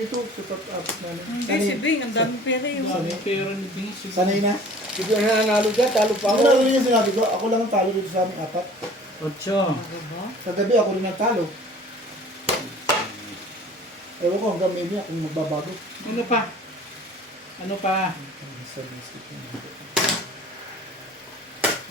ito, sa top-up namin. Hindi, si Bing, ang daming pera yun. Dami pera ni Bing. Sanay na. Hindi na nanalo dyan, talo pa Ako ako. lang yung sinabi ko, ako lang ang talo dito sa aming apat. Ocho. Diba? Sa gabi ako rin ang talo. Ewan ko hanggang may niya kung magbabago. Ano pa? Ano pa? Sa biscuit yun.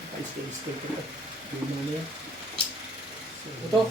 Pa-stay-stay ko ito. Hindi mo na yan. Ito.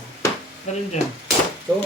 Pa rin dyan. Ito.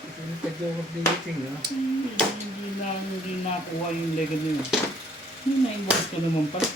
Ito yung tag-joker diliting, ha? Hindi nakuha yung legend nyo. Hindi na-inbox ka naman pala.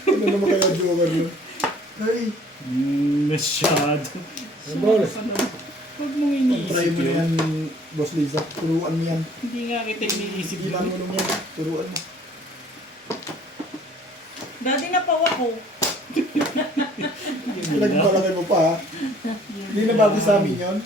Ano naman kaya joker yun? Ay, Masyado. Ano? Huwag mong iniisip try mo na yun. yan, Boss Liza. Turuan mo yan. Hindi nga kita iniisip Hindi lang yun. mo nung yan. Turuan mo. Dati napawa ko. Pinagpalagay mo pa ha. Hindi na bago sa amin yun.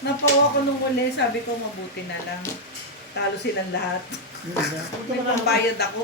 Napawa ko nung uli, sabi ko mabuti na lang. Talo silang lahat. Huwag ka May malakad. pambayad ako.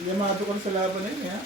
Yamado ka sa laban na yun ha.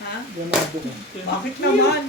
Ha? Yamado ka. Bakit naman?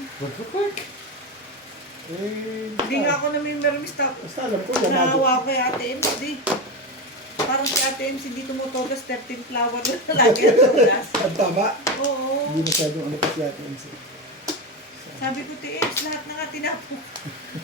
Hindi nga ako namimirmis tapos. Basta alam ko, yamado. Naawa ko kay Ate MC. Parang si Ate MC hindi tumutogas 13 flower na lagi ang tugas. Ang tama. Oo. Hindi masyadong ano pa siya ate MC. Sabi ko, Tiims, lahat na nga tinapo.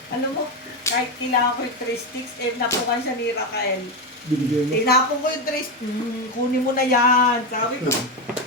Alam mo, kahit kailangan ko yung 3 sticks, napukan siya ni Raquel. Binigyan mo. Tinapon ko yung 3 sticks. Kunin mo na yan. Sabi ko.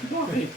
Bakit?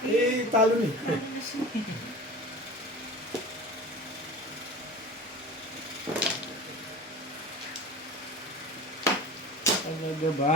Eh, talo ni. Talaga ba?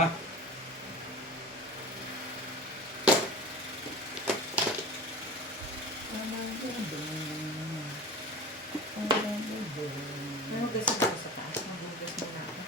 May magas na ako sa taas. Magugas mo na ako.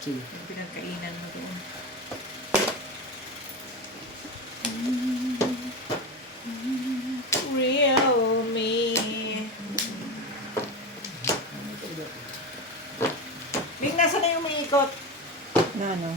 Sige. Yung pinagkainan mo doon. Real me. Bing, nasa na yung may ikot? Na ano?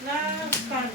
Na stand.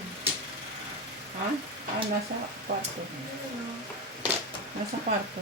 Ha? Ah, nasa kwarto. Nasa kwarto.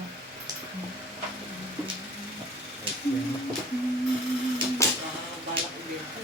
Balak ko dito.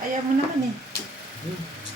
Ayaw mo naman eh.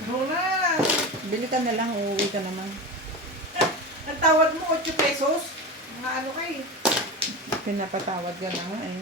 Oo na. Bili ka na lang, uuwi ka naman. Ang tawad mo, 8 pesos. Mga ano kay. Pinapatawad ka na nga eh.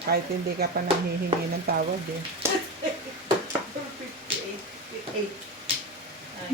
Kahit hindi ka pa nanghihingi ng tawad eh. 58. Ay.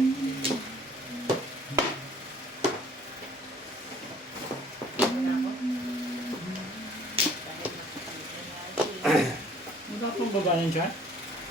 Wala pang baba ng chat?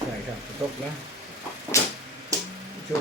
Yan, isang tutok lang. Ito.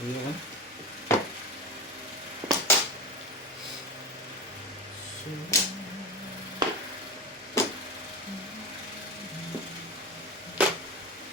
Ayan.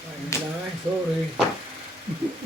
Ayun lang ay, sorry.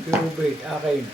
Tubig, akin.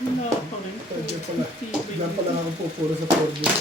Wala pa rin. Diyan pala. Diyan pala ako pupuro sa Forbes.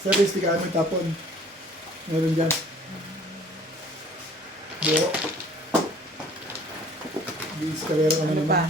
Sa list ka kami tapon. Meron dyan. Buo. Di-escalera ka na Ano pa? naman.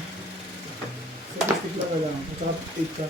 Sa list lang ka lang. At saka 8 ka.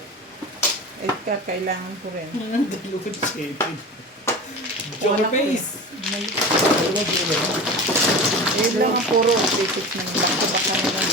8 ka, kailangan ko rin. Ang galugod seven. Wala Joker ko eh. face. Dalawa, dalawa. Yun lang ang puro. Basics na lang. Baka na lang.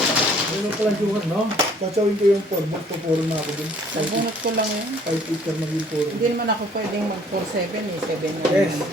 Ano palang joker, no? Tatawin ko yung Forbes. Pupuro na ako dun. Nabunot ko lang yan. 5-8 ka maging puro. Hindi naman ako pwedeng mag 4-7 eh. 7 na Yes. naman.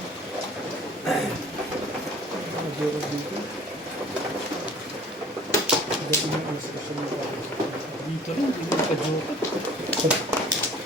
Mag-joker dito. Dati yung instruction mo pa. Dito rin, hindi mo ka-joker.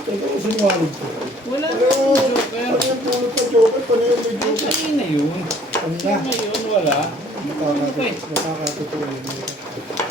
Ito ko sinungaling ko. Wala na Pero, akong joker. ano yung puro pa joker? Paano yung may Ay, joker? kanina yun. Ano Pero na? ngayon, wala. Ano pa eh? Makakatotoo yun.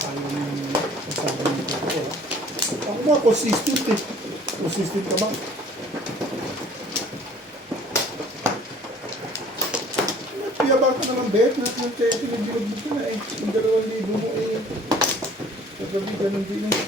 Ayaw yung masabi nito. mo, consistent eh. Consistent ka ba? Piyabang ka naman, Bet. Pinag-bilog ka na eh. Yung 2,000 mo eh. Kagabi, ganun din eh.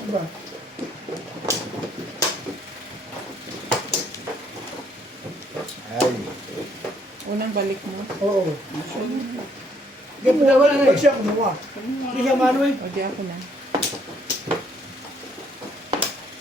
Ano ba? Ay. Unang balik mo. Oo. Hindi mo wala na Ba't eh. siya kumuha? Hindi siya mano eh. O di ako na.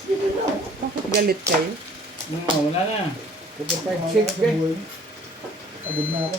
Sige na ako. Bakit galit kayo? Wala na. Super Wala 5-6 sa eh. buhay. Agad na ako.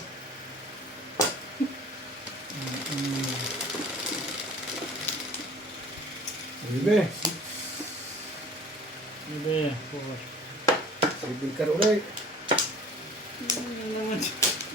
Libe. Hindi. Four. Sibil ka ulit. Ano naman.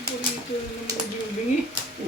Burrito na naman yung bingi.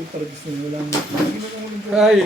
Para gusto nyo lang. Hindi mo naman dyan. Ay.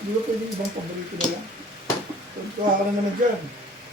Hindi ba pwede ibang paborito na lang? Tuwa ka na naman dyan.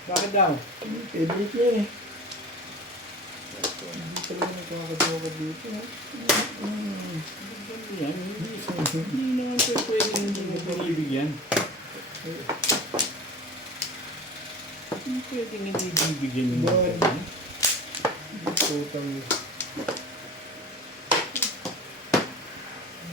Bakit daw? Favorite yan eh. Hindi talaga nagkakatawa ka dito. Yan. Hindi naman po pwede hindi mo binibigyan. Hindi pwede hindi bibigyan yung mga ganyan. Total.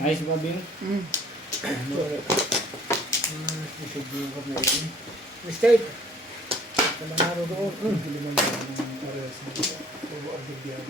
Ayos ba, Bing? Isibil ka na eh. Mistake. Kamanaro doon. Hindi naman ang parehas nito. Puro agad yan.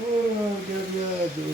Oh, gagado.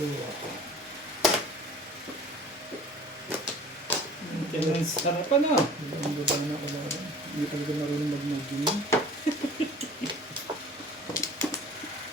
Ang sarap pa na. Ang gaba na ko lang. Hindi talaga marunong mag-maging.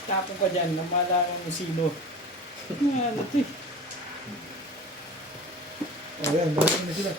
Tapon ka dyan, namala kung sino. Ano ito eh. Oh, yan. Balik na sila.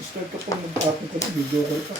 Start ka pang mag-tapon ka na. Video call ka.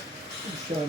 Siya. Ano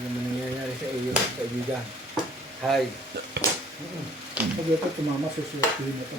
naman nangyayari sa iyo, kaibigan? Hi. Pag ito tumama, susuwestihin na ito.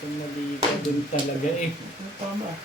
Kung mali ka dun talaga eh. Tama.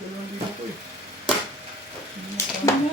Dalawang dito ko eh.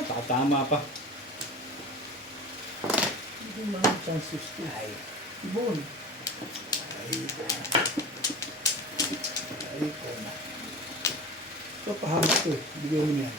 Tatama pa. Hindi mga chances ko. Hi. Ibon. Ay ko. Ay ko na. Ito pahamit ko eh. Bigyan mo niya.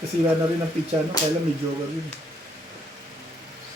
Nasira na rin ang pitsa no. Kaya lang may joker yun.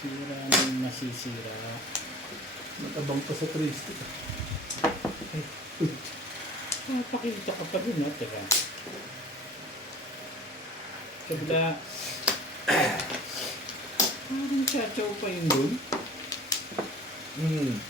Sira nang masisira. Matabang pa sa 3 stick. Pakita ka pa rin, no? Teka. Kabila. Parang chachaw pa yun dun. Hindi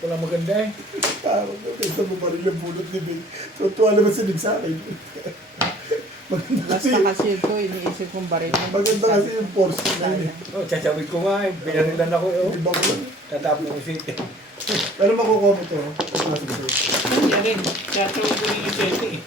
pala maganda eh. Tawag ko. Kaya mo pa rin ang bulot ni Bing. Tuwa naman si Bing sa akin. Maganda kasi. Basta kasi ito, iniisip kong baril. Maganda kasi yung force na yun eh. Oh, tsasawid ko nga eh. Pinarilan ako eh. Di ba ko? Tatapon ko siya eh. Pero makukuha mo ito. Classic ito. Kanya rin. Chachaw ko rin yung pwede eh.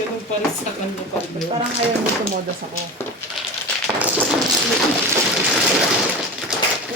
Ganun pa rin sa kanya pa rin yun. Parang ayaw mo tumodas ako.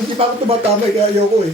Hindi pa ako tumatama kaya ayoko eh.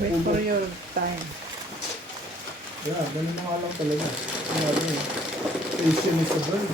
Wait for your time. Yeah, ganun na nga lang talaga. Sinabi eh. Patient is a bird.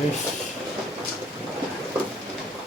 Yes.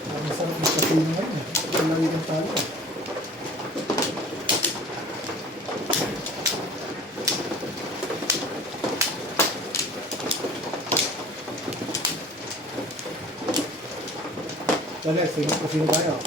Ang sarap ng kasino ngayon eh. Kaya lagi kang talo eh. Dali, kasino tayo.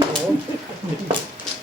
Oo.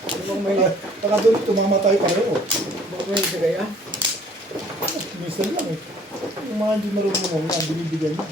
Ano may Baka doon tumama tayo pareho. may isa kaya? Minsan lang eh. Yung mga hindi marunong nga, binibigyan niya.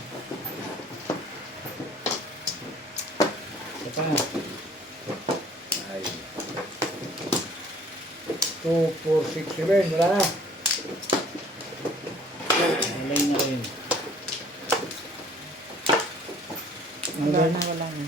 Saka. Ay. 2, 4, 6, 7. Wala na. Malay na rin. Wala na, wala na.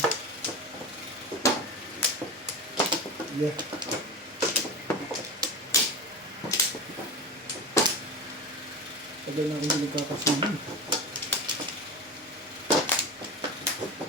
Yeah. Tagal na akong nagkakasino.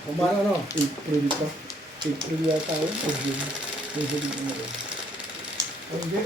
Kumano no? April pa. April yata yun. O June. May sabihin ko na rin. Ay, hindi.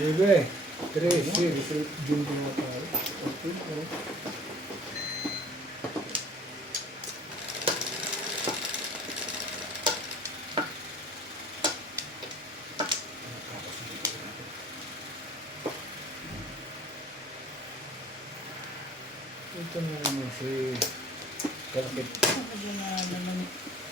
Libe. 3, 6. June ko na tayo. Okay, okay. Ito na naman si Kalakit.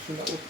Sulaot.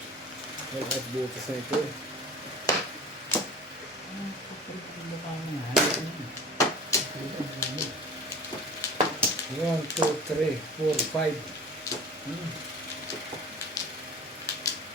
At butas na ito eh. 1, 2, 3, 4, 5.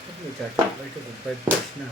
Ano yung chachak? Ito kung 5 plus na.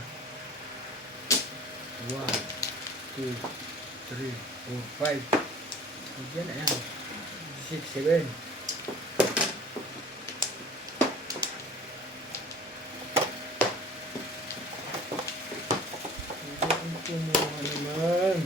1, 2, 3, 4, 5. Yan na yan. 6, 7. Ito mo naman.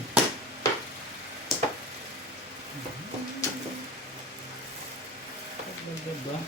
Diba?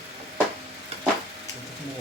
Ito mo.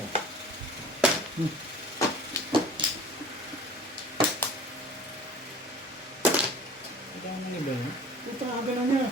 Ikaw ang iba, no? Puta ka ganun niya.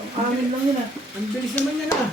Ang amin lang yun ah. Ang bilis naman yan ah.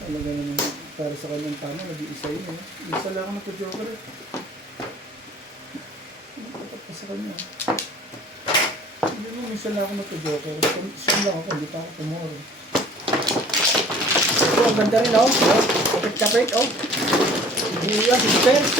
Talaga naman para sa kanyang tama, nag-iisa yun eh. Isa lang ako nagpa-joker eh. Nakatapat pa sa kanya. Hindi mo, minsan lang ako nagpa-joker. Siyam lang ako, hindi pa ako tumoro. Ito, ang ganda rin oh. Kapit-kapit oh. Hindi yan, si Spurs.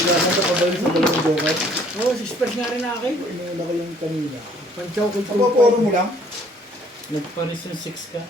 Kaya nagkapabalik sa dalawang joker. Oo, si Spurs nga rin akin. Inuuna ko yung kanina. Panchaw ko Kapaporo mo lang? Nagparis yung 6 ka.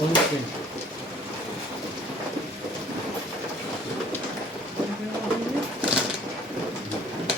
Ulitin.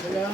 Kaya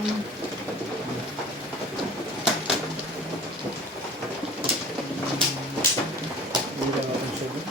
Hindi lang akong sagot.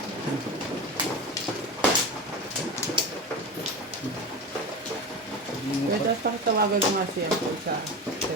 Pwede pakitawagan mo nga siya sa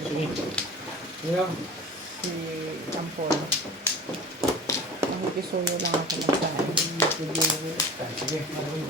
Sige. kaya si Ampon. Nakikisuyo lang ako magsahin. sige.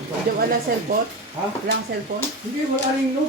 Hindi wala cellphone? Ha? Walang cellphone? Hindi, wala rin no.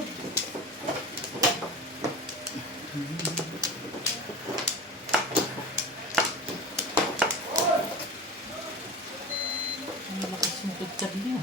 Ang lakas mo tutad niya.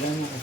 Yan ako.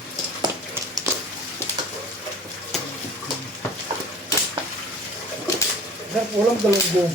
Sir, walang galunggong.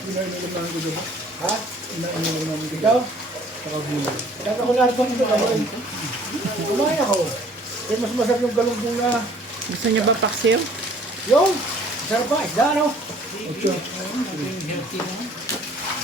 Inainulam namin ko diba? Ha? Inainulam namin ko. Ikaw? Saka gulay. Kaya ako narito nito kamay. Kumain ako. Eh, mas masarap yung galunggong na. Gusto niya ba paksiw? Yung! Masarap pa, isda no? Ocho. Naging healthy na.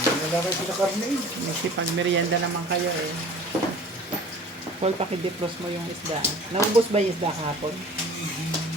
Wala kayo sa karne eh. Masipag merienda naman kayo eh. Paul, pakidipros mo yung isda. Naubos ba yung isda kahapon?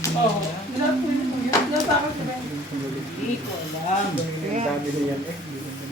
Oo. Wala po yun. Wala pa ako sa Hindi ko alam. Ang dami na yan eh.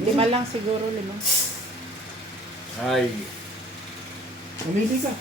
5 lang siguro, 5. Ay. Umili ka.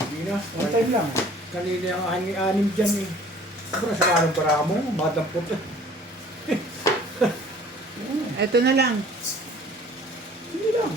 Hindi na. One time lang. Kanina yung anim dyan eh. Ako na sa anong para mo, madampot eh. Ito na lang. Hindi lang.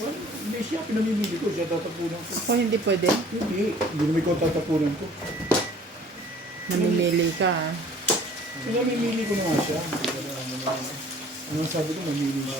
Well, hindi siya pinamimili ko. Siya tatapunan ko. Ako hindi pwede. Hindi. Hindi naman ikaw tatapunan ko. Namimili ka ah. Pinamimili ko na nga siya. Ano sabi ko, mamili siya.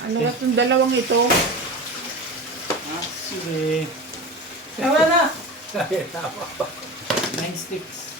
Ano ba itong dalawang ito? Actually, Tama na. 9 sticks.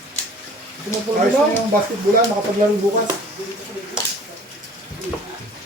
Ito na pala Ayos daw. na yung basketball nakapaglaro bukas.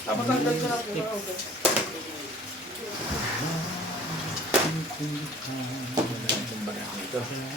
Tapos ang ganda na po.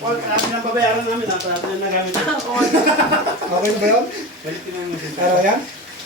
Paul, karami na babayaran namin ha. Parati na nagamit. Okay na ba yun? Balikin namin. Kaya yan?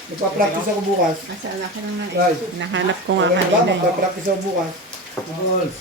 Nagpa-practice ako bukas. Asaan akin lang na Right. Nahanap ko nga Okay na ba? kanina eh. Magpa-practice ako bukas. Balls.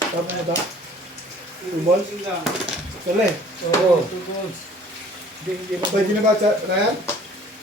Tama na ba? Two balls? Sali. Oo. 2 balls. Hindi ba Pwede na ba, Ryan?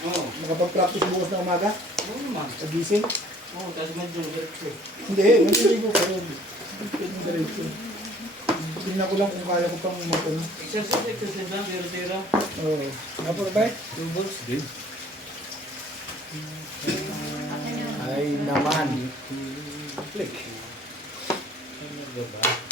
Oo. Makapag-practice bukas ng umaga? Oo naman. Pagising? Oo, kasi medyo hirap eh. Hindi, naliligo ko yun. Diretso. Tingnan ko lang kung kaya ko pang matun. Exercise lang, zero-zero. Oo. Ano ba? 2 balls din. Ay, Ay naman. Click.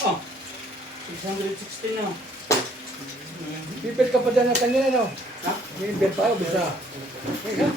Oh, 660 na. Pipit ka pa dyan na kanina, no? Ha? May beer pa o bisa? Okay, ha?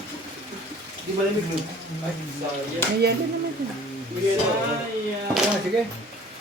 Di ba lamig nun? Ay, sayang. May yelo naman yun. Sayang. Ah, sige.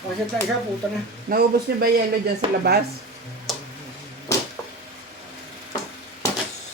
Masyad na isa, puta na. Naubos niyo ba yelo dyan sa labas?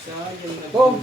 Sayang na. Tom!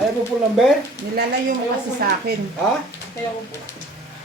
Ayaw mo po ng beer? Nilalayo mo kasi sa akin. Ha? Kaya ko po.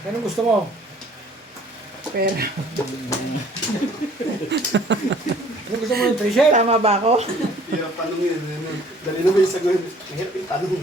Anong gusto mo? Pero, Anong gusto mo ng t-shirt? tama ba ako? Hirap tanongin. Dali na ba yung sagot? Mahirap yung tanong.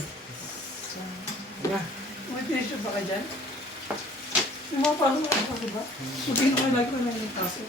Na. May tissue ba ka dyan? Pumapasok ako ka ba? Sabihin ko lagi ko na yung taso.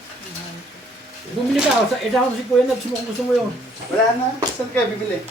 Bumili ka. Ito ako si Kuya Nats mo kung gusto mo yun. Wala na. Saan kayo bibili?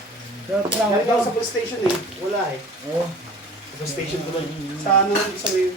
Sa Kaya Trangkaw. ako sa police station eh. Wala eh. Oo. Sa police station ko lang. Sa ano lang sa may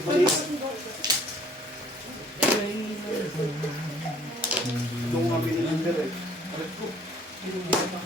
police. Doon kami nilimber eh.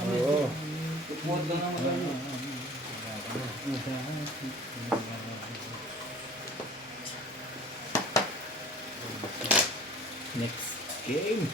Oo. Buhat lang naman ano. Next game.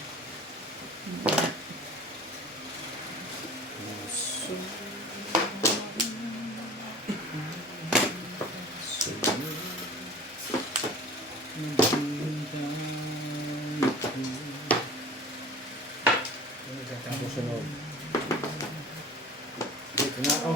Tapos sunod. Dito na ako.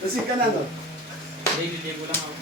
Lasing ka na no? Ligo lang ako.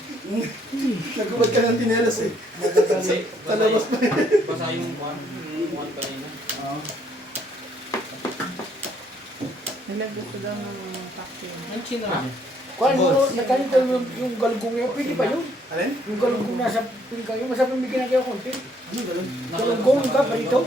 Nagubad ka ng tinelas eh. Kasi Talabas pa eh. basa yung buwan. Yung buwan kanina. Nilagay ko daw ng vacuum. Ang china. Kuan mo, nakanito yung galugong yun. Pwede ba yun? Alin? Yung galugong nasa pingka yun. Masarap yung bigyan natin yung konti. Ano ganun? Galugong ka pa dito.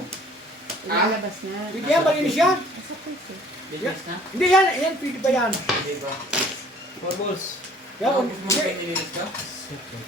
Ilalabas na. Pwede yan, malinis yan. Sa puso. Business na? Hindi yan, yan, pwede pa yan. Hindi ba? Four balls. Yan, Tapos mo hindi. kayo nilinis ka?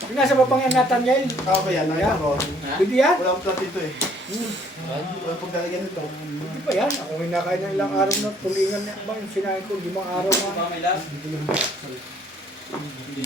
Yung nasa babang yan Nathaniel. Tao ba yan? Nakita ko. Ha? Pwede yan. Wala akong plot ito eh. Wala paglalagyan nito. Pwede pa yan. Ako yung nakain ng ilang araw na tulingan na ba yung sinain ko, 5 araw Ano na. ba may last? Hindi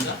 na.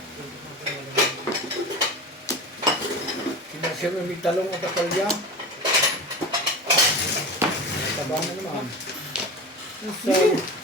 Sinasir yung may talong at kapalya. Taba na naman.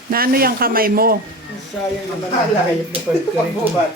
Na ano yung kamay mo? Ang sayang naman ang Alay. hayop na pagkarin. Pagbubat.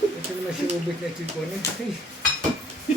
Ito naman si Ubit na ito ko niya. Ay.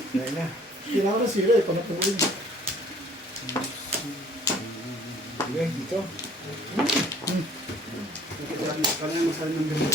Dahil na. Kailangan na sila eh. Panatuloy. Sige, dito. Kaya masal ng ganun.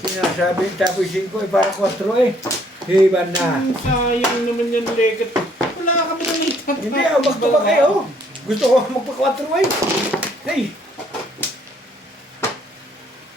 Sinasabi yung tapos 5 eh, para 4 eh. Hiban na. Ang sayang naman yan, Legat. Wala ka ba naman itatapos? Hindi, magtubak kayo. Gusto ko magpa 4 eh. Hey!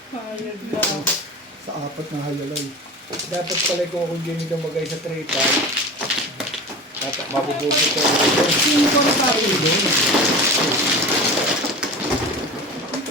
Sayang na. Sa apat na hayalay. Dapat pala ko kung ganito magay sa 3-5. Dapat mabubuti ko. Sino ba nasabi doon?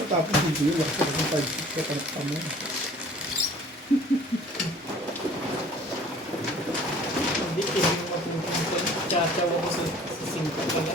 Tapos hindi yun. Lakas ng 5-6 kaya tanak mo. Hindi, hindi mo matutunan. Chachaw ako sa singkat pala.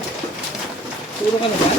Puro ka na ba?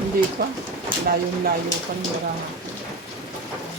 Hindi pa. Layong-layo pa ng marami.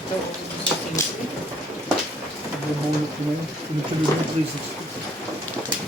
Ito, sa singkat. Bubunot ko na yun. Pinituloy mo 360.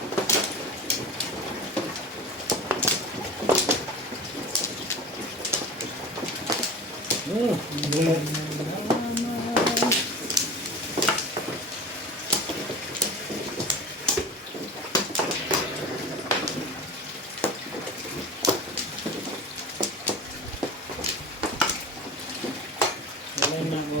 Wala na ako.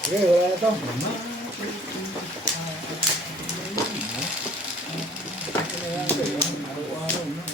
Okay, wala na to. Araw-araw na.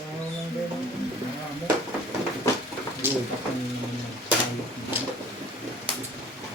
Araw lang din. Marami.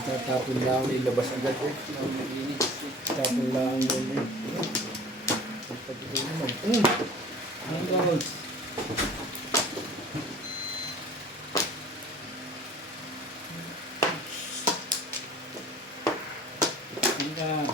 Tatapon lang, ilabas agad eh. Tapon lang yun eh. Pagkito naman. Ang goals. Hanggang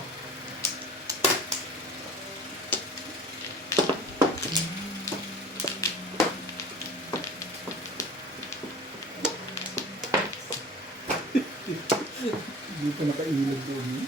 ko nakailog doon.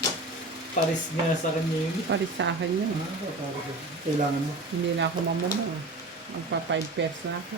Paris nga sa kanya yun. Paris sa akin yun. Kailangan mo. Hindi na ako mamumo. Magpa 5 pairs na ako.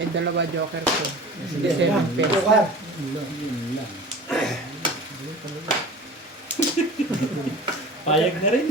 Eh, dalawa joker ko. Hindi, 7 pairs. Joker. Yun lang. Payag na rin.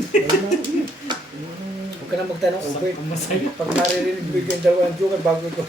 Huwag ka na magtanong, okay. Ang masaya. Pag naririnig mo yung dalawang joker, bago ito.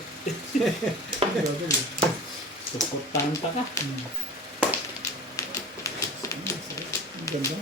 Sukot tanta ka. Ang ganda.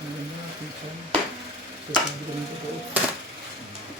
Ang ganda. Picture. Sasabi ko rin ito.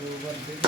Joker din.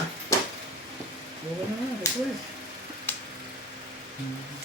Joker na nga, request.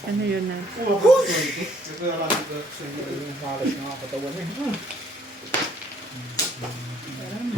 Ano yun na? Yung halos na nga katawan niya.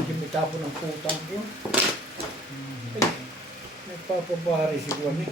Kimita po ng putang yun. Ay, nagpapabari si Juan eh.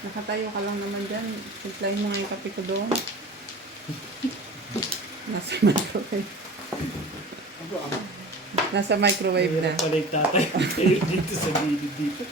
Nakatayo ka lang naman dyan. Simplahin mo nga yung kape ko doon. Nasa microwave. Nasa microwave na. Pala yung tatay. Dito sa gilid dito.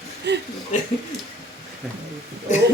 Oo,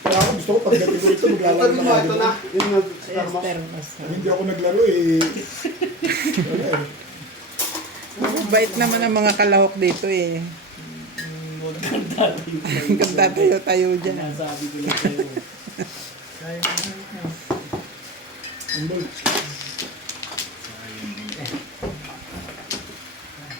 kaya ako gusto ko pagdating ko ito, maglalaro na Ito na. Yun na. Si Esther. Hindi ako naglaro eh. Wala eh. Bait naman ang mga kalahok dito eh. Huwag kang dati. Hanggang tatayo-tayo dyan. Sinasabi ko lang sa'yo. Sayang na. Ang boy.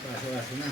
Kaso-kaso na.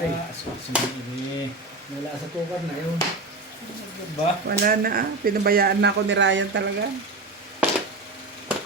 Ay, Aswaso mo eh. wala sa tukar na yun. Ba? Wala na ah. Pinabayaan na ako ni Ryan talaga.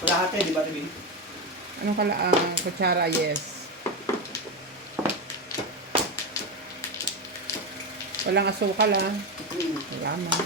Kalahati, di ba, Tibi? Anong kalaang kutsara? Yes. Walang asukal ah. Salamat.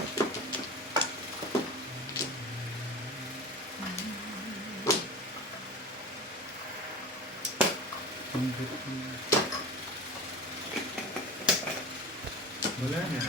Wala na.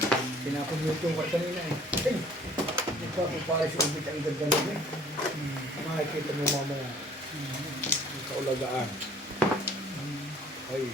Tinapon mo yung tukar kanina eh. Ay, nagpapapari si Ubit ang ganda nun eh. Makikita mo mamaya. Yung kaulagaan. Ay,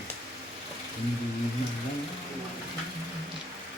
Hindi lang.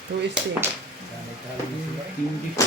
2 stick. tali-tali na sila eh. Hindi ka.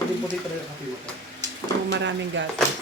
Puti-puti pa rin ang kape mo. Yung maraming gatas.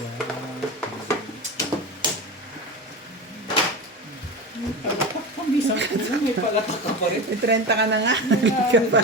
Pambisang ko lang. May palatak ka pa rin. May 30 ka na nga. Hindi ka pa.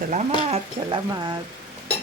Salamat. Salamat.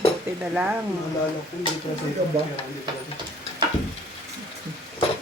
Buti na lang. Naalala ko, hindi ko sa ba?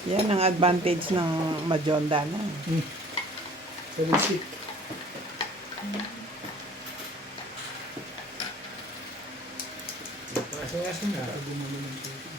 Yan ang advantage ng Majonda na. 7-stick. Kaso-kaso na.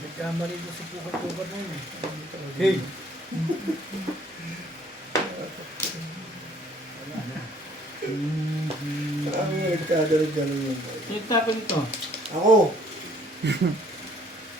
Nagkamali mo sa tukar na yun eh. Hey! Wala na. Ang nagkagaling-galing yun. Yung tapon ito. Ako!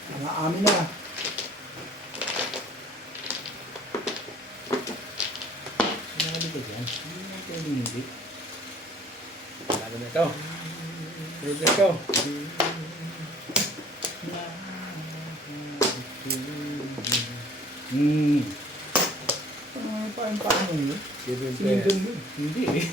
Ang amin na. Sinali ka dyan. Hindi. Lalo na ito. Tulog na ito. Paano yun? 7 Sinindon mo. Hindi eh.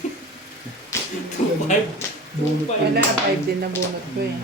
2.5. Bunot ko. Wala, 5 din na bunot ko eh.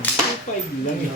2.5 lang eh.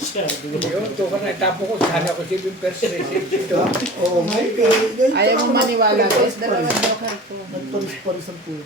Siya. Yun, tukar na itapo ko. Sana ko 7 ito. Oo, my God. Ayaw mo maniwala, guys. Dalawang joker ko. Nagparis-paris ang puto.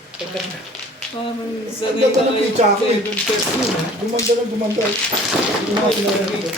Parang Ang sanay ganda ng tayo pizza ko eh. 7 pesos yun eh. Gumanda lang, gumanda. Hindi ko na sinara nito.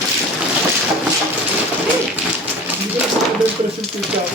Hindi ko na sinara yung presyo yung pizza ko.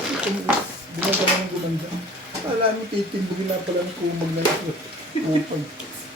Gumanda lang ang gumanda. Alam mo, titimbugin na pala ng kumag na ito. Upag.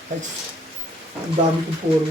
Ay, ang dami kong poro.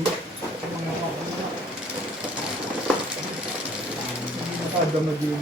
Nakadamag yun.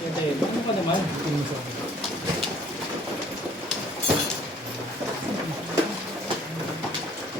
Hindi, ano ka naman? Tingin sa akin.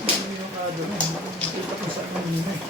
Ano yung nakadamag? Nakita ko sa kanina eh.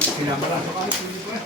Sinamara sa kahit hindi ko eh.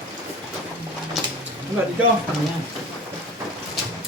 Ano dito? Ayan.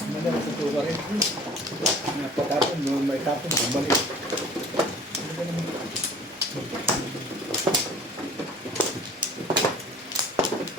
Madala sa tukar eh. Napatapon, may tapon, bumalik.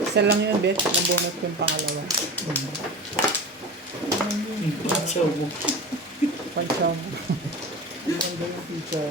Isa lang yun, Bet. Nabunot ko yung pangalawa. Yung pizza mo. Palsaw. Gumanda yung pizza.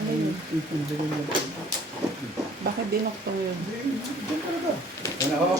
Ano yun? Titindugin mo. Bakit dinokto yun? Diyan talaga. Wala ako.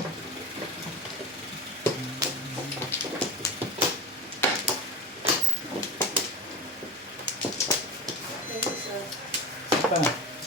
Pa.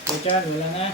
Richard, wala na.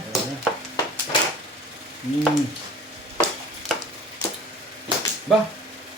Ba?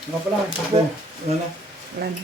Nga pala, ako. Wala na. Wala na.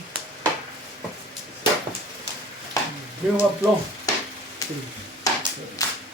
Yung upload.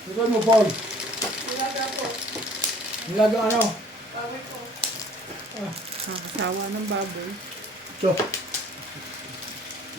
Lugan mo, Paul. Nilaga po. Nilaga ano? Bawi ko. Nakakasawa ng baboy. So,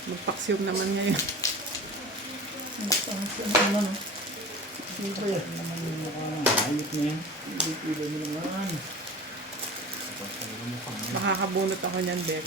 Magpaksiw naman ngayon. ano naman, oh. Ano ba yan? Naman yung mukha ng ayot na yan. Hindi pila mo naman. Makakabunot ako niyan, Beck.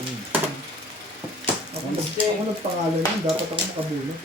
Ako nagpangalan yun. Dapat ako makabulot.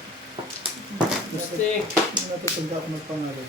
Mistake. Hindi natutanda ako nagpangalan.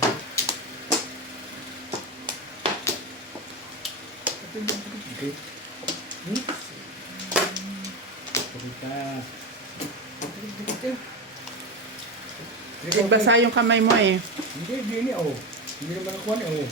Okay. Pagka. Basa yung kamay mo eh. Hindi, hindi oh. Hindi naman ako oh.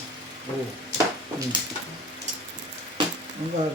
Oh. Ang gar.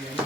Yan.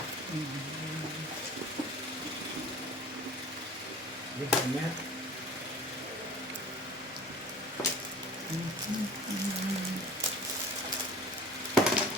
Yan na.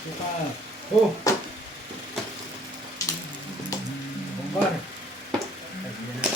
Suka. Oh. Bombar. Ay, yan.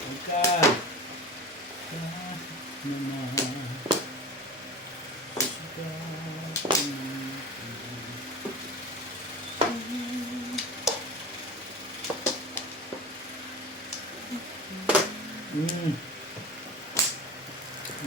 Pagka.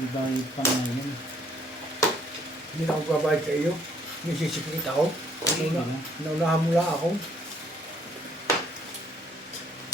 Ibayad pa nga yun. Hindi na ako babayad sa iyo. Nisisiklit ako. Hindi na. Naunahan mo lang ako.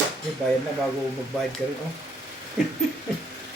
Hindi, bayad na bago magbayad ka rin, oh.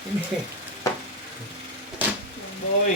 Hindi. Boy.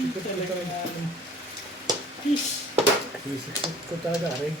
Ito talaga na. Fish. Nisisiklit ko talaga rin.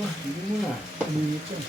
Wah, hindi mo na. Minit yan.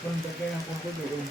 Punta kaya ako doon.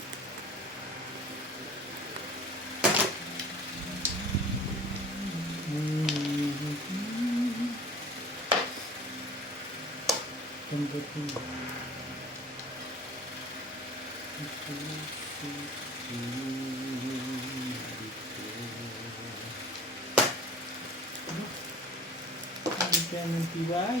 Hindi kaya ng tibay.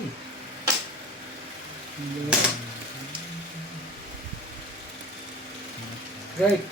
Right.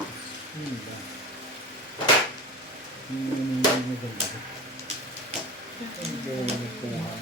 Yun ba? Yung maganda. Hindi mo nagkuha.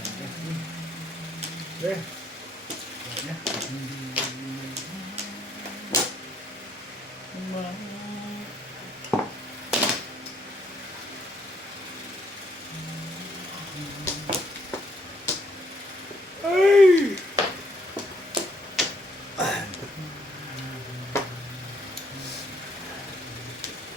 Right.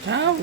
Ciao!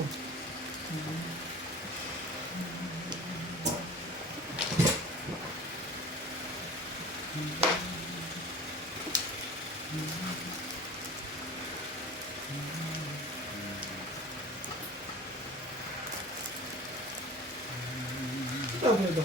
Tawag nito.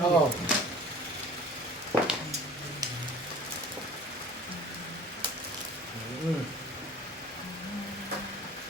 Oo.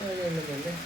Ayun naman eh.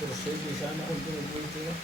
Puro Sige, sana kung pinubuti na.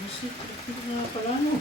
Music, hindi nga pala, no?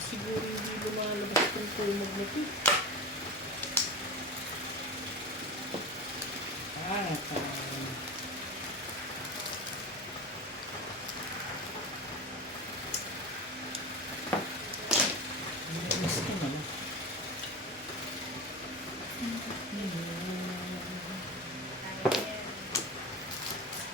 Siguro hindi lumalabas kung tumag na ito.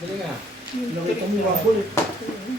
Dali nga. Nakita mo yung wambol eh.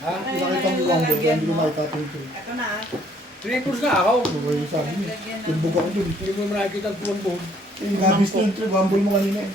Ha? Nakita mo yung wambol, kaya hindi ko makita ito yung Ito na. Triples na ako. Ano yung sabi niya? Timbog ako dun. Hindi mo nakikita ang tuwang-buhod. Yung nabis na yung wambol mo kanina eh.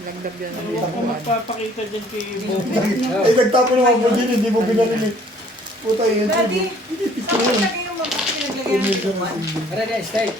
Lagdag yan. Ano ako magpapakita dyan kay Bo? Eh, nagtapon ng wambol din, hindi mo binarinig. Puta yun. Daddy, saan mo lagay yung mga pinaglagay ng inuman? Tara guys, stay.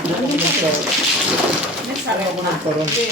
Hindi ako nagkaroon. May Ano sarap ako na. nagkaroon? Hindi,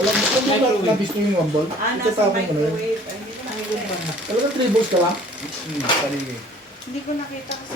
Walang nabis na yung wambol. Ah, nasa Itatapon mo na yun. microwave. Ay, hindi ko nakita. Talagang 3 balls ka lang? Paligay. Hindi ko nakita kasi.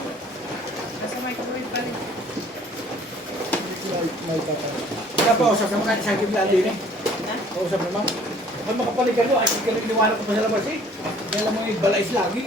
Nasa microwave pa rin. Hindi ko nakita. Kaya pa, usap naman kahit sa gitna din eh. Ha? Usap naman. Ang makapalikan mo, ay hindi ka liwanag ko pa sa labas eh. Kaya lang mga balais lagi.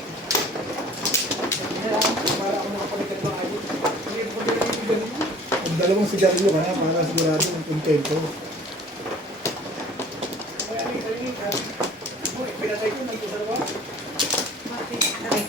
Kaya para ako makapalikan mo ayos. Hindi ko din yung ganun. Ang dalawang sigarilyo ka na para sigurado ng kontento. Kaya pinatay ko, nandito sa labas. Bakit? Aray.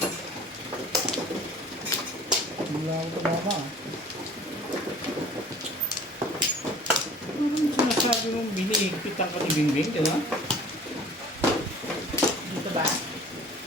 Hindi lang ako tumama ah. Ano sinasabi mong binihigpitan ka ni Bingbing, di ba? Dito ba?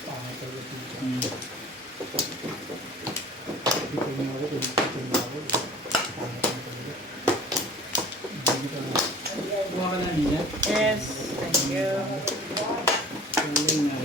Pangat talaga dito. Dito niya ako, dito niya ako. Pangat na talaga. Hindi ka na. Kuha ka na niya. Yes. Thank you. Galing na.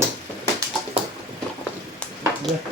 Yeah.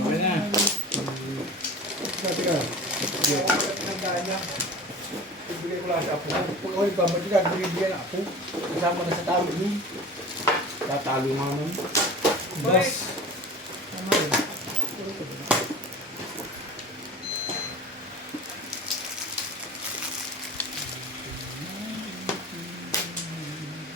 Okay na. Dati ka. Kaya ako pinagdaan niya. Ibigay ko lang sa apo. Pag ako nagpapatigan, binibigyan ako. Kasama na sa talo niyo. Tatalo nga naman. Boss. Ano yun?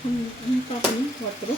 Ano pa ako nun? 4?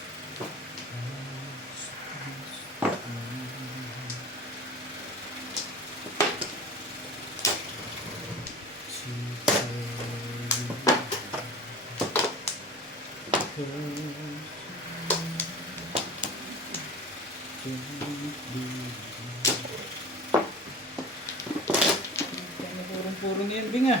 Purong-purong yan, Bing ah.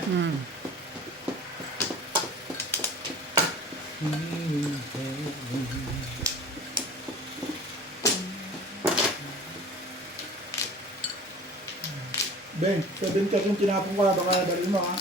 Ben, 7 ka kung tinapon ka, baka dalhin mo ha.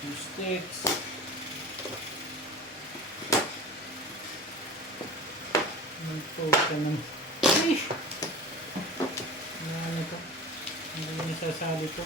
Two sticks. Nag-post ka ng... Ay! Ano to? nasasali ko.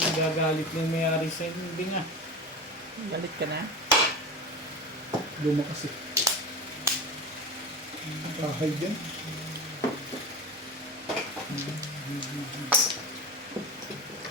Nagagalit na yung may-ari sa hindi nga. Galit ka na? Luma kasi. Kahay dyan.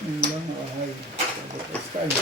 Yun lang, kahay. Next time.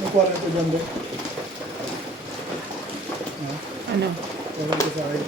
Nakuha na ito dyan, Dok. Ano? Wala ito sa akin.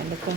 Ano ko?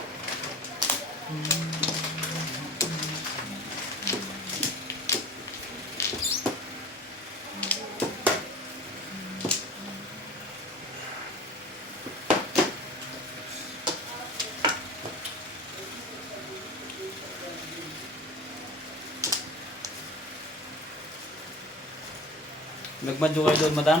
Nagmadyo kayo doon, madam?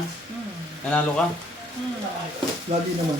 Nanalo ka? Lagi naman.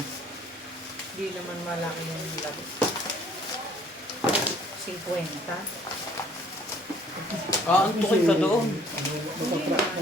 Hindi naman malaki yung labos. 50. Ah, ang tukay ka doon.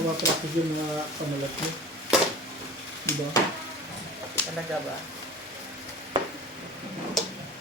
Mapapractice yung mga pamalat mo. Diba? Talaga ba?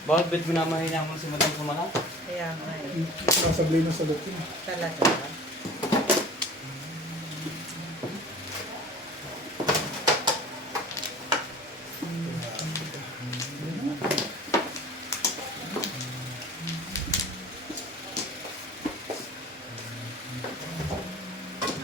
Bakit ba't minamahina mo si madam kumala? Kaya nga eh. Sasablay ng sagot yun. Talaga ba?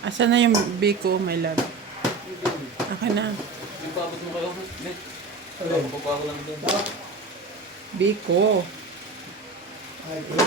Asan na yung biko, my love? Akin na. Yung paabot mo kayo, net. Alin? Pagpapa ko lang doon. Biko. Ay, kaya.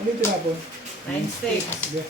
Ano yung tinapon? 9 steaks. Sige.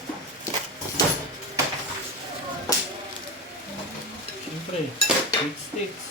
Siyempre, big sticks.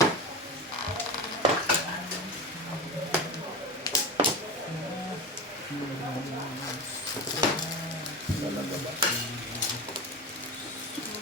Talaga ba?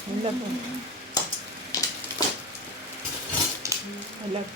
My love. My love.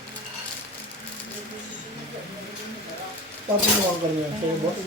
Tapos mo ang ganyan. Sa'yo, boss?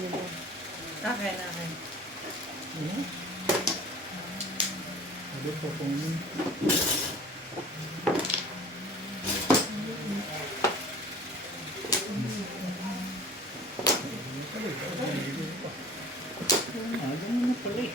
Akin. Sabi ko kung Ganun na pala eh.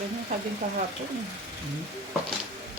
Ganyan ka din kahapon. eh.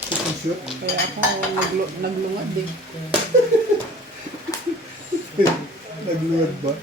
chicken shoot. Kaya ako naglungad din. Nagluwad ba?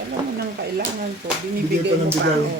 Alam mo nang kailangan ko. Bigay Binibigay pa mo ng pa bigay. ako.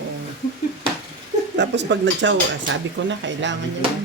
Tapos pag nag-chow, sabi ko na kailangan niya yan.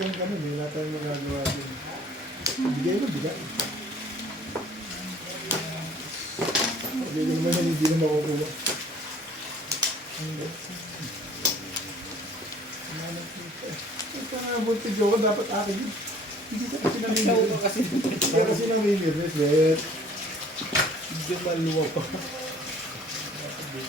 Kung kami, hindi natin magagawa din. Bigay mo, bigay. Bigay ko naman yan, hindi na makukuha. Ito na, buntig ko, dapat akin yun. Hindi ka kasi namimir. Hindi kasi namimir, Sir. Hindi maluwa pa.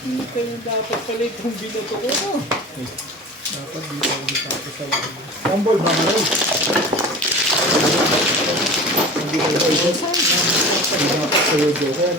Hindi kayo dapat pala itong binato ko. Dapat dito ako tapos sa laki. Tambol, baka rin. Hindi ko ba ito? Hindi dapat sa'yo, Joker.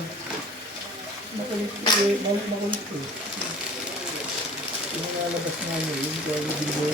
Makulit eh. Makulit eh. Yung nalabas nga niya, yung kaya yung bilboy.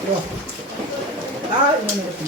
Pero, ano na ito?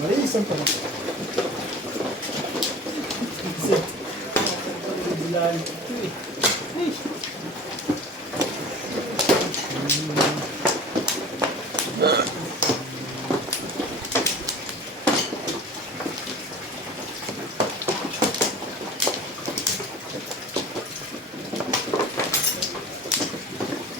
Mali, isang pa na. Bilan ito eh.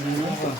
Ano ako?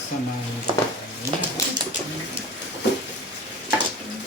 Samahan ko kami.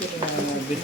Grabe.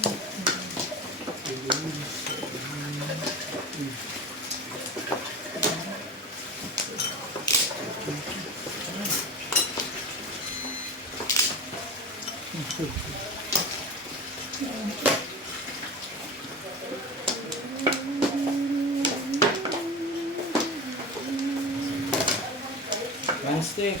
One stick.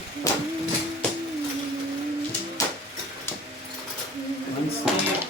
One stick.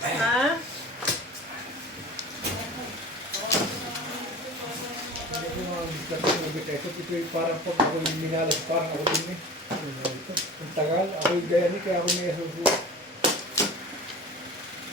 Ha? Ito yung parang pag ako yung minalas, parang ako din eh. Ang tagal, ako yung gaya ni, kaya ako may asusunod.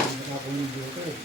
Hindi na ako yung dito eh.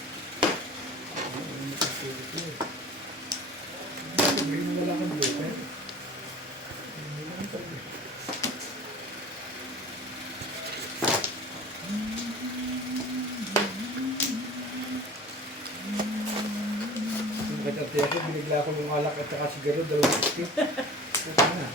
Sabihin mo na lang ang dito eh. Yung katarte ako, binigla ko yung alak at saka sigaro, dalawang stick. Ito na.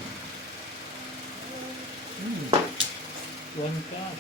One cup.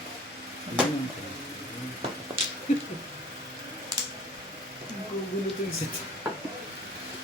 Ang gugulo ito yung set.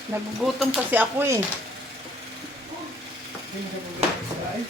Nagugutom kasi ako eh. Hindi mo sa problema sa ay.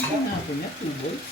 Ano ako niya? 2 balls?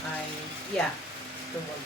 Ay, yeah. Tumol.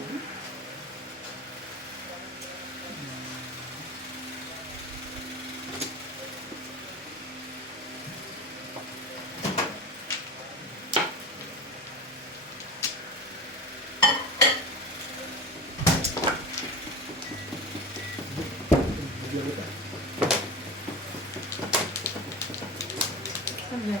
Ano yan?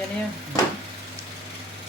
Yan na yan.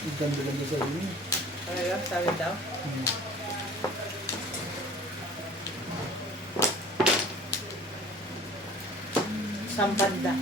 Ang ganda lang sa inyo. Ano yun? Sabi daw? Sambanda.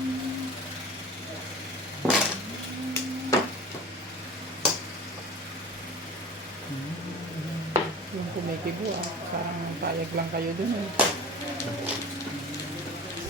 Yung kumikibo ah. Parang payag lang kayo dun eh.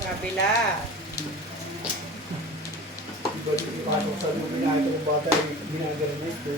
Kabila. Iba din yung paano sa mga pinakita ng bata ay ginagano na ito.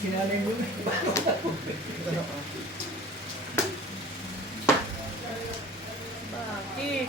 Sinanay mo na. Bakit?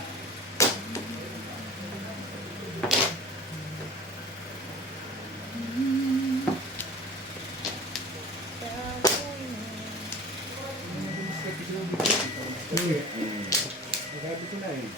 Nagabi ko na eh.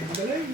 Nagaling.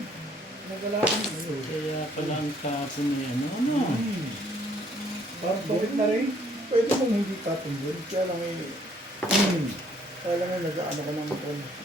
Nagalaan. Kaya pala ang kapon niya. Ano? Parang tuwid na rin. Pwede mong hindi katumbol. Kaya lang eh. Kaya lang eh, nag-ano ka ng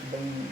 ibang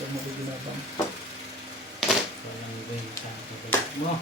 makikinabang. Walang benta ako balik mo.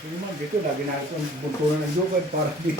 Hindi naman dito, lagi na ito ang buntunan ng lukad para di.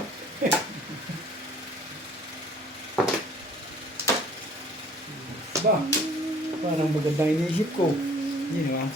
Ba? Parang maganda iniisip ko. Hindi naman.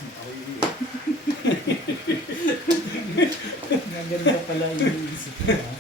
Naganda pala yung isip ko. Ha?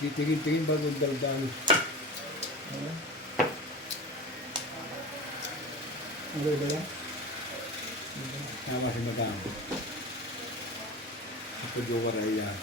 Titingin-tingin bago daldan. Okay ba yan? Tama si Madam. Ito jowa rin yan.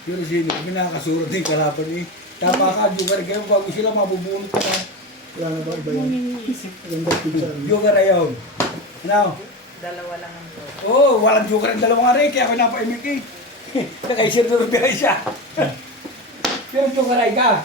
Pero sino, kami nakakasurot din kalaban eh. Tapa ka, jowa rin kayo, bago sila mabubunot ka na. Wala na ba iba yan? Ganda picture. Jowa rin yun. Ano? Dalawa lang ang to. Oo, walang jowa rin dalawa nga rin, kaya ako napaimik eh. Nakaisir na rin biya siya. Pero jowa rin ka.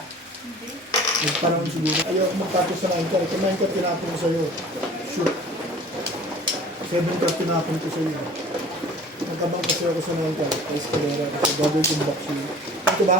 Nagparang siguro. Ayaw ako magtapos sa 9 car. Kung 9 car tinapon ko sa'yo. Shoot. 7 car tinapon ko sa'yo. Nagkabang kasi ako sa 9 car. Kaya escalera kasi gagawin kong boxing. Ito ba?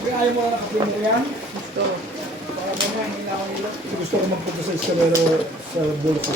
Kaya ayaw mo na nakaprimero yan? Gusto. Para mo nga, hindi na ako nila. Gusto ko magpunta sa escalera sa bulso.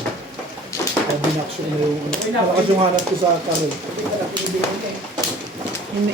Kaya binaksyon mo yung... Malakas yung hanap ko sa karel. Hindi ka na pinibigyan ka eh.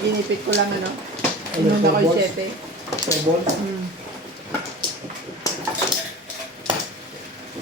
Inipit ko lang ano. Ano, Inuna ko yung balls? 7. Sa ball.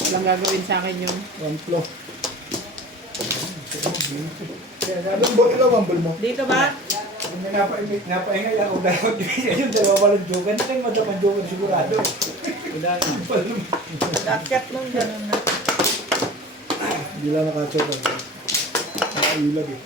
Walang gagawin sa akin yung... One flow. Ilang ball, ilang one ball mo? Dito ba? Hindi napahinga yan. Kung dalawa yung dalawa walang joke. Hindi tayo madaman joke sigurado. Wala na. Dakyat nung gano'n na. Hindi lang nakachot. Nakailag eh.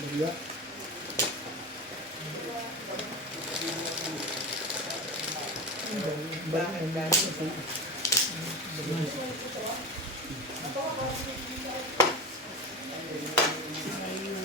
Maria.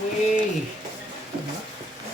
Way.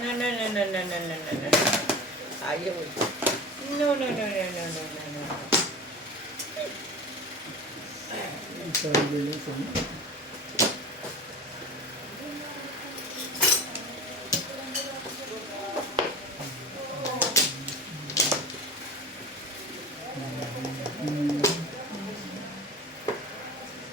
No, no, no, no, no, no, no, no, no. Ayaw. No, no, no, no, no, no, no, no. Sabi niya sa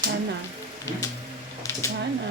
Sana. Sana.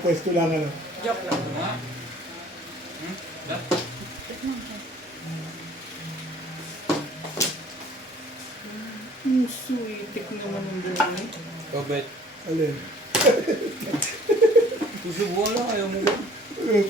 pwesto lang ano. Joke lang. Sweetik naman yung gano'n. Kabet. Alin? Susubuan lang, ayaw mo ba?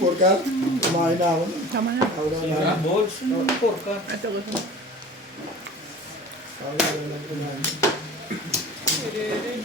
Forecast? Kumain na ako. Tama na. Ako na. Balls? Porka. Ito gusto mo. Ako na lang kumain.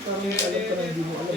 Parang alam ka na hindi mo alam.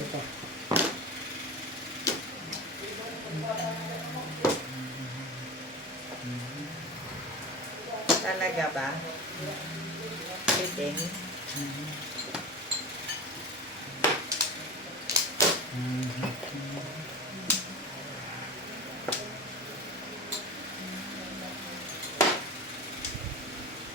Isa pa. Talaga ba? Kidding?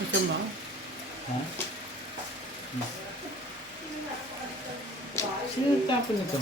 Gusto mo? Ha? Sino tapon nito?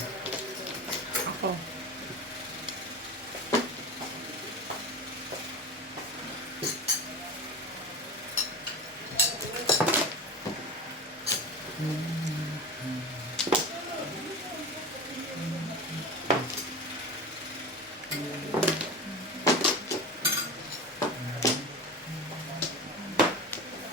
Ako.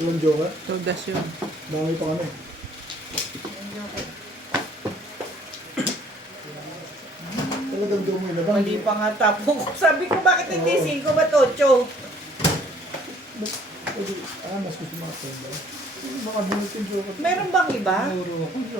Yung joker, Todas yun. dami pa kami. Talagang dumi na ba? Mali pa nga tapo ko. Sabi ko, bakit hindi 5 ba 8? Mas gusto mga pwede. Baka bunot yung joker. Meron bang iba?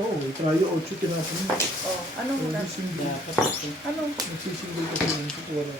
Oo, tayo 8 tinapon mo. Oh, anong na? Ano? Nagsisingle kasi yun sa kuwara.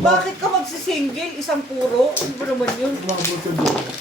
Bakit ka magsisingle? Isang puro? Ano ba naman yun? Mga bunot yung joker.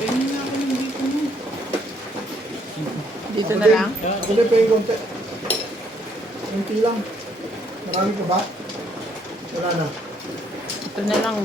Ayun nga ako yung dito mo. Dito na lang? Sige, pa yung konti. Konti lang. Marami pa ba? Wala na. Ito na lang.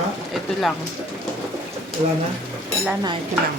Ha? Ito lang. Wala na? Wala na, ito lang.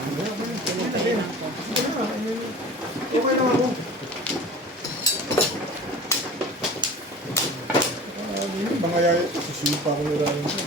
Sige na. Okay lang ako. Mga yaya, sisipa ko nila rin siya.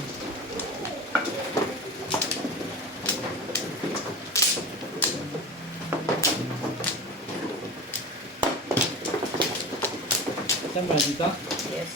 Saan ba dito? Yes.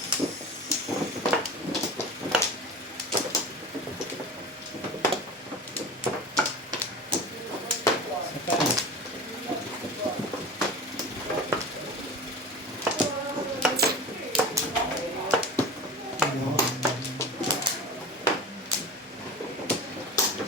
Saan?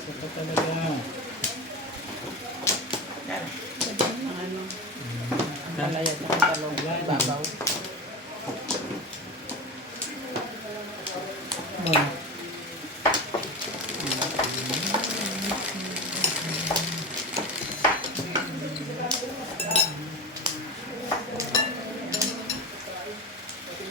Saan talaga? Ano? Malaya sa talong. Babaw.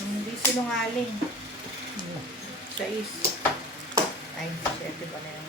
Hindi sinungaling. 6. Ay, 7 pa na yun.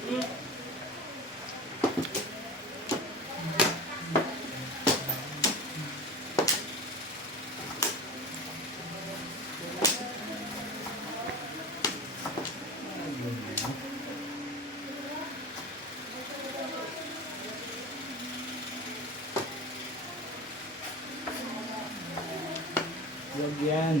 Huwag yan.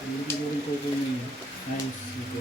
Hindi ko rin kukunin. Ay, sige.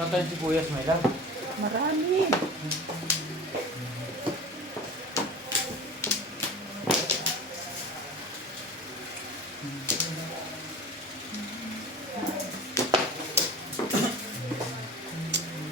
Ano tayo sibuyas, may lang? Marami.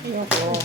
Ayoko.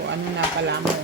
O ano na pala mo.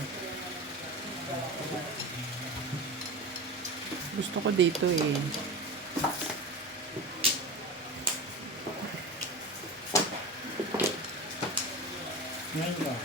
Gusto ko dito eh. Ngayon ba?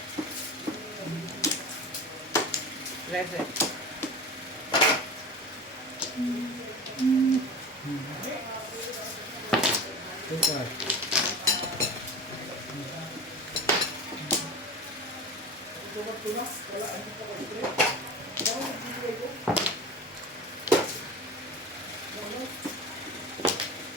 Red. Super.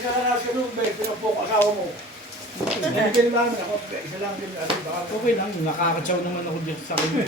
isa ka na sa nung bay, pinapok asawa mo. Hindi lang ako, isa lang din natin baka. Okay lang, nakakatsaw naman ako dyan sa kanya.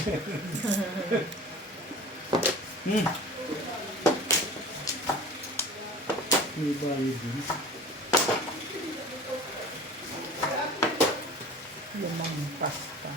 May bayad din. Limang pasta.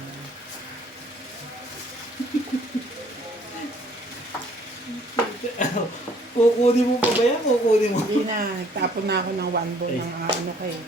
Kukunin mo pa ba yan? Kukunin mo? Hindi na, nagtapon na ako ng one bowl ng ano kayo.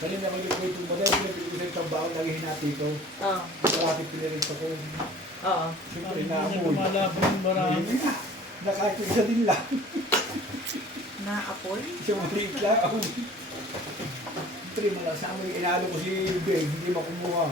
Kanina ko yung kwento mo dahil pinapili ko sa isang baon, lagi hinati ko. Oo. Parati pinirin ko. Oo. Siyempre Hindi na niya ako. lumalaban ng marami. Hindi na. Nakahit isa din lang. Naapoy? Isang maliit lang ako. Siyempre malasama yung inalo ko si Ben, hindi makumuha.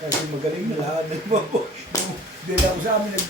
Kasi magaling na lahat. Hindi lang sa amin,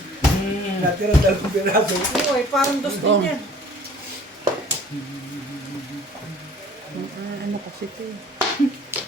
natira 2 piraso. Uy, parang dos Oh. din yan. Ano kasi ito eh.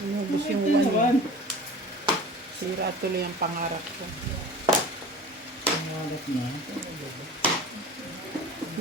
Inubos yung Ito one. naman. Sira tuloy ang pangarap ko. Pangarap na.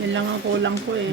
Yan lang ang kulang ko eh.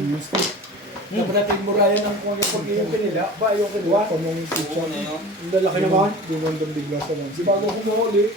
Dapat natin murayan ng kung yung pag-iyon kanila. Ba, yung kinuha. Pamang pizza. Ang lalaki naman. Di mo nang bigla sa lang. Si bago kumuli.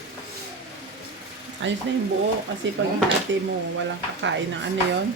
Ayos na yung buo kasi pag hinati mo, walang kakain ng ano yon.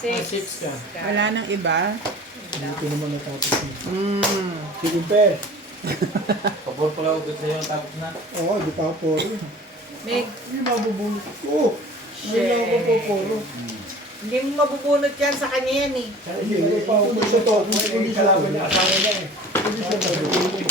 6 ka. Wala nang iba. Hindi ko naman natapos yun. Sige, pe. Pabor pala ako sa iyo, tapos na. Oo, di pa ako rin. Meg, Hindi mabubulot ko. Hindi na ako poporo. hindi mo mabubunot yan sa kanya yan eh. Hindi, hindi pa ako sa to. Hindi kalaban niya, asawa niya eh. Hindi siya mabubulot.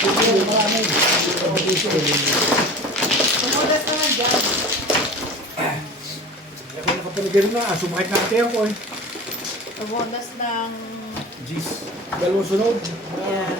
Hindi siya marami. Hindi siya mabubulot. Tumulas naman dyan. Ako nakapanigil na, sumakit na ate ako eh. Tumulas ng... Jeez. Dalawang sunod. Yeah.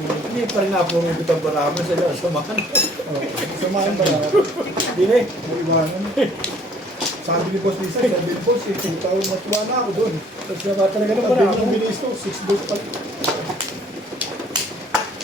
Hindi pa rin ako rin bitang barama sa samahan. Samahan ba lang? Hindi na eh. May iwanan. Sabi ni Boss Lisa, sabi ni Boss, 2 taon matuwa na ako doon. Tapos naman talaga ng Sabi barama. ng bilis ko, 6 days pa.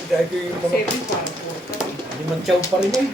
Dahil ko yung mga 7 parang puta. limang tiyaw pa rin eh.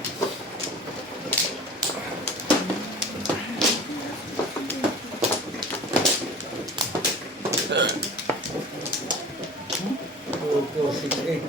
Four, 6, 8.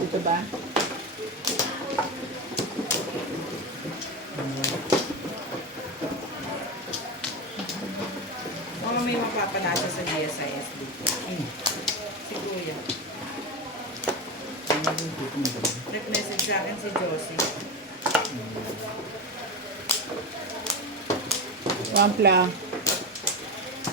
Dito ba? Mga may mapapanasa sa GSIS dito. Si Kuya. Nag-message sa akin si Josie. Wampla.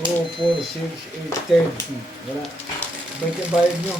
2, 4, 6, 8, 10. Wala. Ba't yung bayad nyo?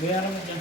Bayaran mo dyan.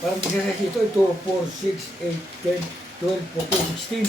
Parang isa sa ito, 2, 4, 6, 8, 10, 12, 14, 16.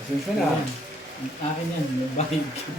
Pasensya na. Ayan. Ang akin yan, may bayad ka.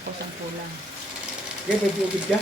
Tapos ang kulang. Okay, may tubig ka?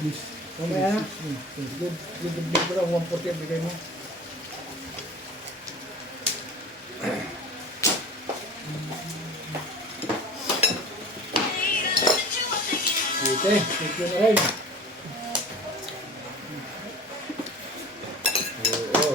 Please. Mamaya na. Good ko lang, 140 ang bigay mo. Okay, thank you na rin. Oo.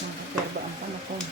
Nakaperba ang panakon.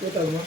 Total mo?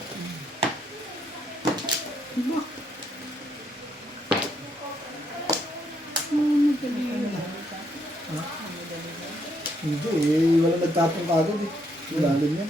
Hindi eh, wala nagtapong kagad eh. Malalim yan.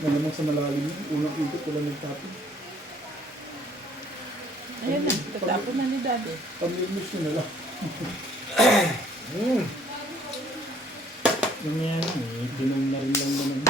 Malamang sa malalim yan. Unang ikot, wala nagtapong. Ayan na, tatapon na ni Daddy. Pamilimus nyo na lang. Mamaya lang eh, dinom na rin lang naman.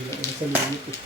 Bilang ko na sa limit eh.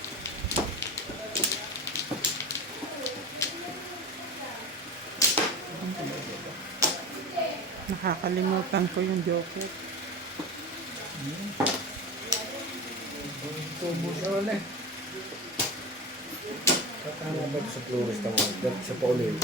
Nakakalimutan ko yung joker. Tubo siya ulit. Kakana ba sa flores na mga dahil sa paulit?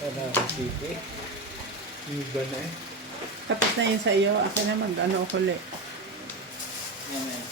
Kada ako city. Yung ba na eh? Tapos na yun sa iyo. Akin na mag-ano ako ulit. Amen.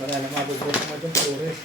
Wala na mabubos mo itong flores.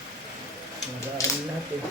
Mag-aaral natin.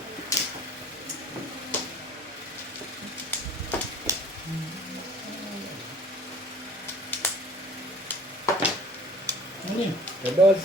Ano yun? Kados.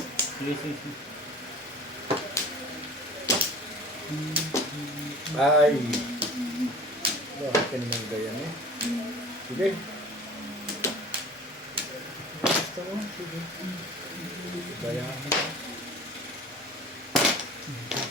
Ay. Bakit ka naman ganyan eh? Sige. Gusto mo? Sige. Bayaan mo.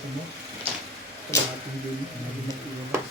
Ano? Kalahating din. Ano din ang iwas?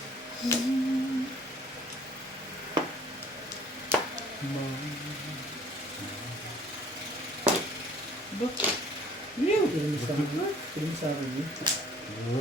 Film sa akin yun.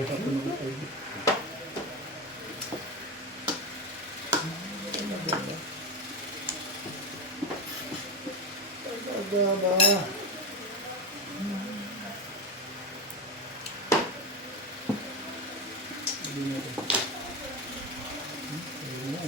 Tapos na kayo. Talaga ba? Hindi na ito. Ayun na.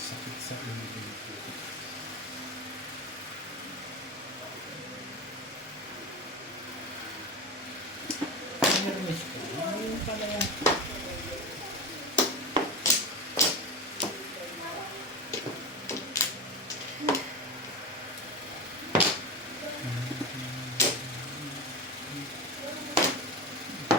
Sakit sa ulo.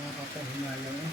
Nakakahinayang eh.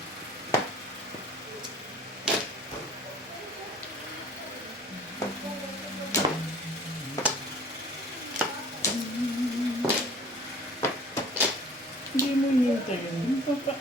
Hindi mo hinintay yun.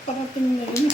Parating na yun.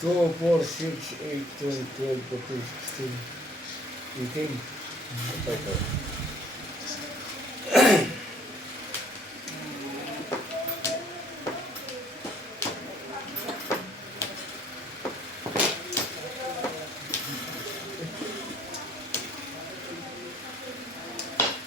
2, 4, 6, 8, 10, 12, 14, 16, 18. Ito.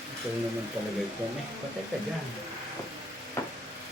Ito naman talaga ito. Patay ka dyan.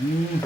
Hindi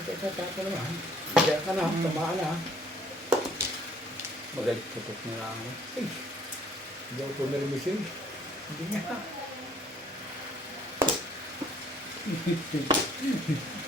ka tatapa naman. Diyan ka na, tamaan na. Magalit putok na lang ako. Ay, hindi ako pumirmisin. Hindi nga.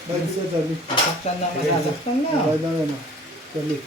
Bakit sa dalik? Saktan na masasaktan na. Bakit na ano? Dalik.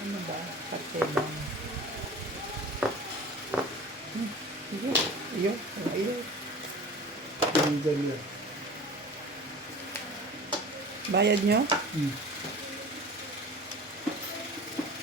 Ano ba? Patebang. Iyo. Iyo. Iyo. Yung dalik. Bayad nyo?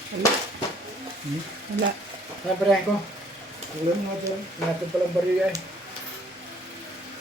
Wala. Wala. Sabi ko, Wala mo nga dyan. natin palang bariya eh.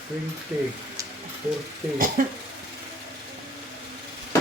20, 40,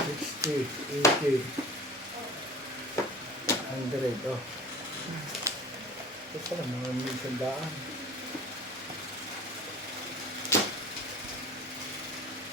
60, 80, 100. Oh. Ito pala, mga minsan daan.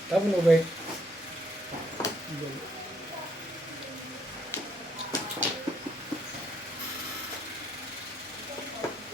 Tama mo ba?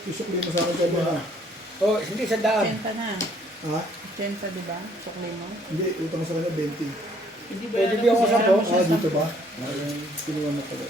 Isukli mo sa akin dyan na. Oh, hindi sa daan. 80 na. Ha? 80 di ba? Sukli mo. Hindi, utang sa kanya 20. Hindi ba Pwede yan ba ako ang sa boss? kasama Ah, siya dito ba? Ayun, kinuha mo pala.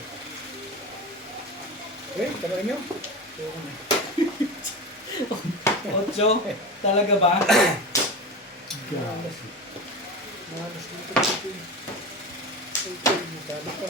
Eh, tarayin nyo. Ocho? Talaga ba? Malas eh. Malas dito dito eh. Ay, magkano pa.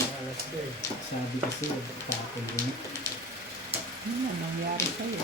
Malas din. Sabi kasi, tapon din. Ano na nangyari sa'yo?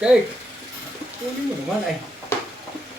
Steak! Tuloy mo naman ay.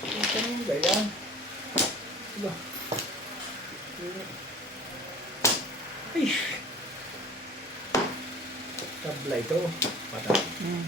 Ang tanong mo ganyan. Diba? Ay! Tabla ito. Patay. Hmm.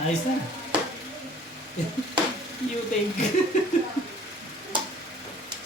Ayos na. You think.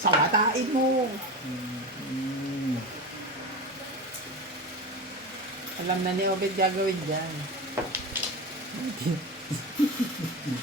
Sawatain mo! Alam na ni Obed gagawin dyan.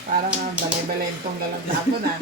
Parang balay-balentong dalang tapon ah.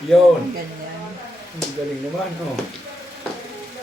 Yun. Ganyan. Ang galing naman, oh.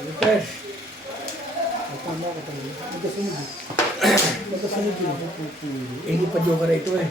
Lupes. Tama ka tayo. Magkasunod eh. Magkasunod yun. Hindi pa joker ito eh.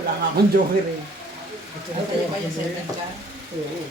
Wala nga akong joker eh. Kaya ba yung 7 ka? Oo.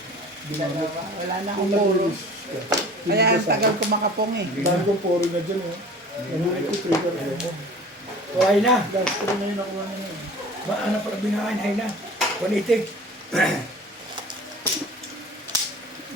Dalawa. Wala na akong puro. Kaya ang tagal ko makapong eh. Dahil kong poro na dyan eh. Ano ito, trigger ko. Kuhay na. Last ko na yun nakuha na yun. Ano pala binahain? Hay na. Panitig.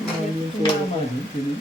Ayun yung Ito naman. poro.